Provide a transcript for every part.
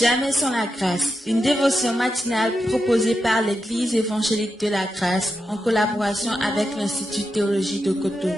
Jamais sans la grâce, une dévotion matinale proposée par l'Église évangélique de la grâce en collaboration avec l'Institut de théologie de Cotonou.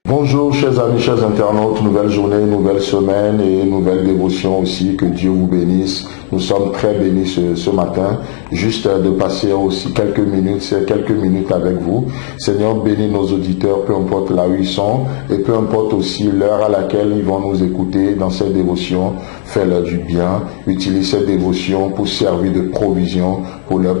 Bonjour chers amis, chers internautes, nouvelle journée, nouvelle semaine et nouvelle dévotion aussi, que Dieu vous bénisse. Nous sommes très bénis ce matin, juste de passer aussi quelques minutes avec vous. Seigneur, bénis nos auditeurs, peu importe là où ils sont et peu importe aussi l'heure à laquelle ils vont nous écouter dans cette dévotion. Fais-leur du bien, utilise cette dévotion pour servir de provision pour leur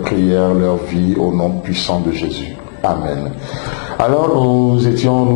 prière, leur vie, au nom puissant de Jésus. Amen. Alors nous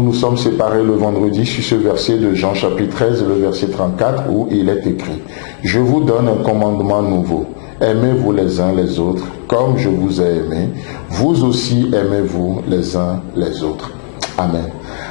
nous sommes séparés le vendredi sur ce verset de Jean chapitre 13, le verset 34, où il est écrit: Je vous donne un commandement nouveau. Aimez-vous les uns les autres, comme je vous ai aimé. Vous aussi aimez-vous les uns les autres. Amen.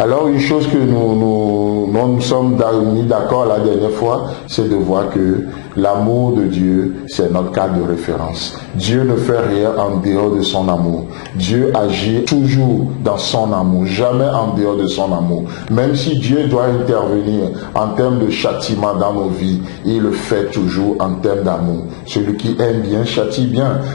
Alors une chose que nous sommes mis d'accord la dernière fois, c'est de voir que l'amour de Dieu, c'est notre cadre de référence. Dieu ne fait rien en dehors de son amour. Dieu agit toujours dans son amour, jamais en dehors de son amour. Même si Dieu doit intervenir en termes de châtiment dans nos vies, il le fait toujours en termes d'amour. Celui qui aime bien châtie bien.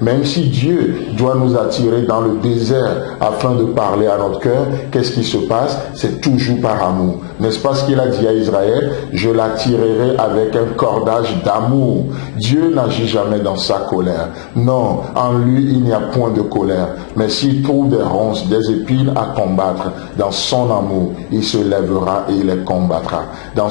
Même si Dieu doit nous attirer dans le désert afin de parler à notre cœur, qu'est-ce qui se passe? C'est toujours par amour. N'est-ce pas ce qu'il a dit à Israël? Je l'attirerai avec un cordage d'amour. Dieu n'agit jamais dans sa colère. Non, en lui, il n'y a point de colère. Mais s'il trouve des ronces, des épines à combattre, dans son amour, il se lèvera et il les combattra. Dans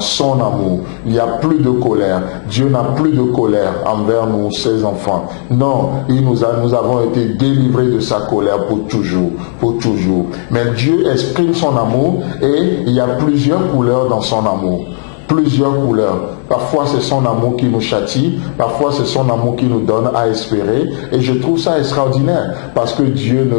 son amour, il n'y a plus de colère. Dieu n'a plus de colère envers nous, ses enfants. Non, nous avons été délivrés de sa colère pour toujours, pour toujours. Mais Dieu exprime son amour et il y a plusieurs couleurs dans son amour. Plusieurs couleurs. Parfois c'est son amour qui nous châtie, parfois c'est son amour qui nous donne à espérer, et je trouve ça extraordinaire parce que Dieu ne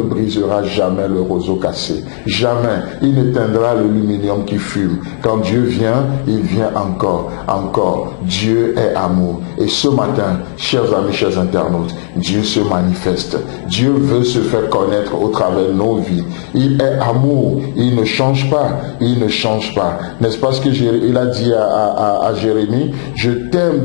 brisera jamais le roseau cassé, jamais. Il n'éteindra l'aluminium qui fume. Quand Dieu vient, il vient encore. Dieu est amour. Et ce matin, chers amis, chers internautes, Dieu se manifeste. Dieu veut se faire connaître au travers de nos vies. Il est amour. Il ne change pas. Il ne change pas. N'est-ce pas ce qu'il a dit à Jérémie? Je t'aime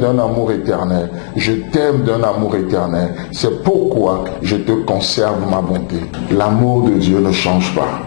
d'un amour éternel. Je t'aime d'un amour éternel. C'est pourquoi je te conserve ma bonté. L'amour de Dieu ne change pas.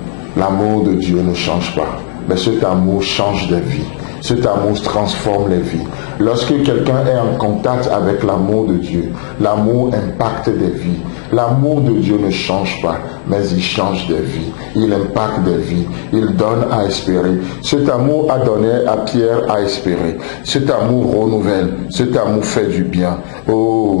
L'amour de Dieu ne change pas. Mais cet amour change des vies. Cet amour transforme les vies. Lorsque quelqu'un est en contact avec l'amour de Dieu, l'amour impacte des vies. L'amour de Dieu ne change pas, mais il change des vies. Il impacte des vies. Il donne à espérer. Cet amour a donné à Pierre à espérer. Cet amour renouvelle. Cet amour fait du bien. Oh,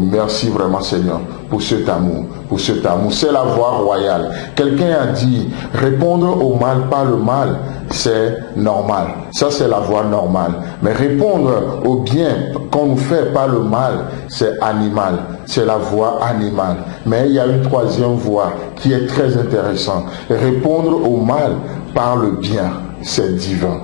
merci vraiment Seigneur pour cet amour. Pour cet amour. C'est la voie royale. Quelqu'un a dit, répondre au mal par le mal, c'est normal. Ça, c'est la voie normale. Mais répondre au bien qu'on nous fait par le mal, c'est animal. C'est la voie animale. Mais il y a une troisième voie qui est très intéressante. Répondre au mal par le bien, c'est divin.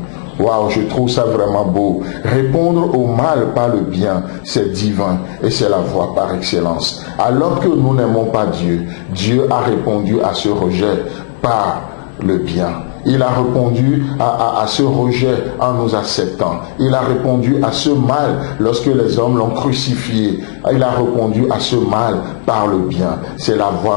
Waouh, je trouve ça vraiment beau. Répondre au mal par le bien, c'est divin et c'est la voie par excellence. Alors que nous n'aimons pas Dieu, Dieu a répondu à ce rejet par le bien. Il a répondu à ce rejet en nous acceptant. Il a répondu à ce mal lorsque les hommes l'ont crucifié. Il a répondu à ce mal par le bien. C'est la voie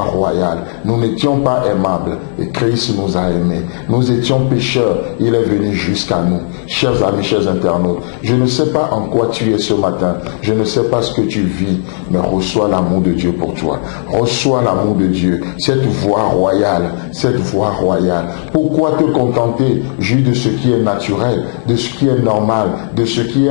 royale. Nous n'étions pas aimables et Christ nous a aimés. Nous étions pécheurs. Il est venu jusqu'à nous. Chers amis, chers internautes, je ne sais pas en quoi tu es ce matin. Je ne sais pas ce que tu vis, mais reçois l'amour de Dieu pour toi. Reçois l'amour de Dieu. Cette voie royale. Cette voie royale. Pourquoi te contenter juste de ce qui est naturel, de ce qui est normal, de ce qui est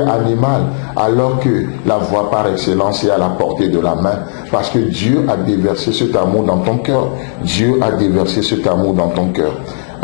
animal, alors que la voie par excellence est à la portée de la main, parce que Dieu a déversé cet amour dans ton cœur. Dieu a déversé cet amour dans ton cœur.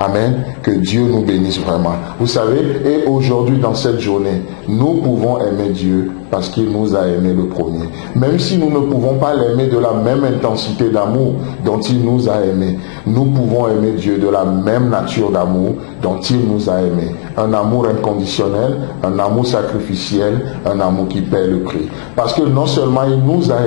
Amen. Que Dieu nous bénisse vraiment. Vous savez, et aujourd'hui dans cette journée, nous pouvons aimer Dieu parce qu'il nous a aimés le premier. Même si nous ne pouvons pas l'aimer de la même intensité d'amour dont il nous a aimés, nous pouvons aimer Dieu de la même nature d'amour dont il nous a aimés. Un amour inconditionnel, un amour sacrificiel, un amour qui paie le prix. Parce que non seulement il nous a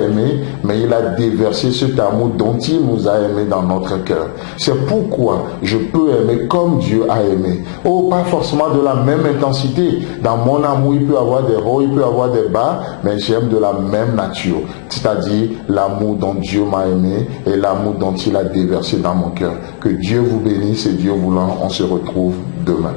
aimés, mais il a déversé cet amour dont il nous a aimés dans notre cœur. C'est pourquoi je peux aimer comme Dieu a aimé. Oh, pas forcément de la même intensité. Dans mon amour, il peut y avoir des hauts, il peut y avoir des bas, mais j'aime de la même nature. C'est-à-dire l'amour dont Dieu m'a aimé et l'amour dont il a déversé dans mon cœur. Que Dieu vous bénisse et Dieu voulant, on se retrouve demain.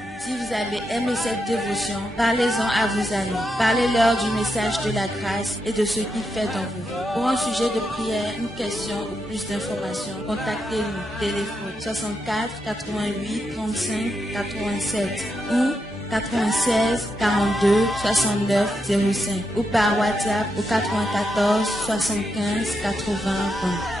Si vous avez aimé cette dévotion, parlez-en à vos amis. Parlez-leur du message de la grâce et de ce qu'il fait dans vous. Pour un sujet de prière, une question ou plus d'informations, contactez-nous. Téléphone 64 88 35 87 ou 96 42 69 05 ou par WhatsApp au 94 75 80 20.